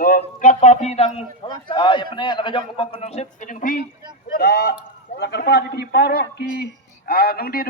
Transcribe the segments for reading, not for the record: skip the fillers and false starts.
So kat papi ng yang mana nakajang ko pang konsep kanyang pi da lakarpa di paro ki nung di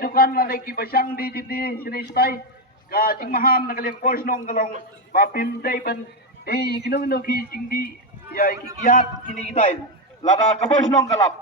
dukan na ki basyang di sini stay ka jing maham nagaling force nong galong papim day ban ginung ki jing di ya ki giat kini itay lada kabos nong kalap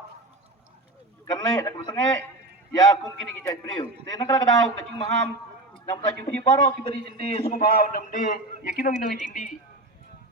karne nagbusange ya kung kini kijay brio te nakakadaw ka jing maham nam ka jing paro ki bari jindi sumbaw nam di ya kinong jing di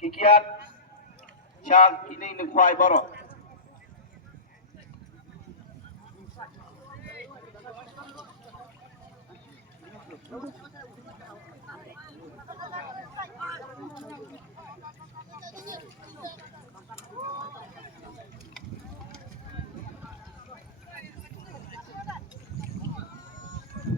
kikiat siya ini nagkway baro.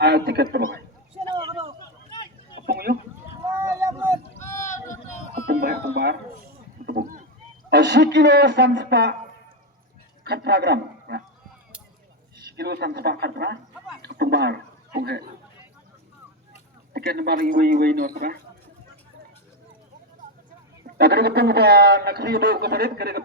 Tiket berapa? Apung yuk? Apung bayar. Sikilo sanspa katragram. Sikilo sanspa katra. Apung bayar. Tiket nomor iway notra. Agar ketemu pa nakasiyo ko sa rin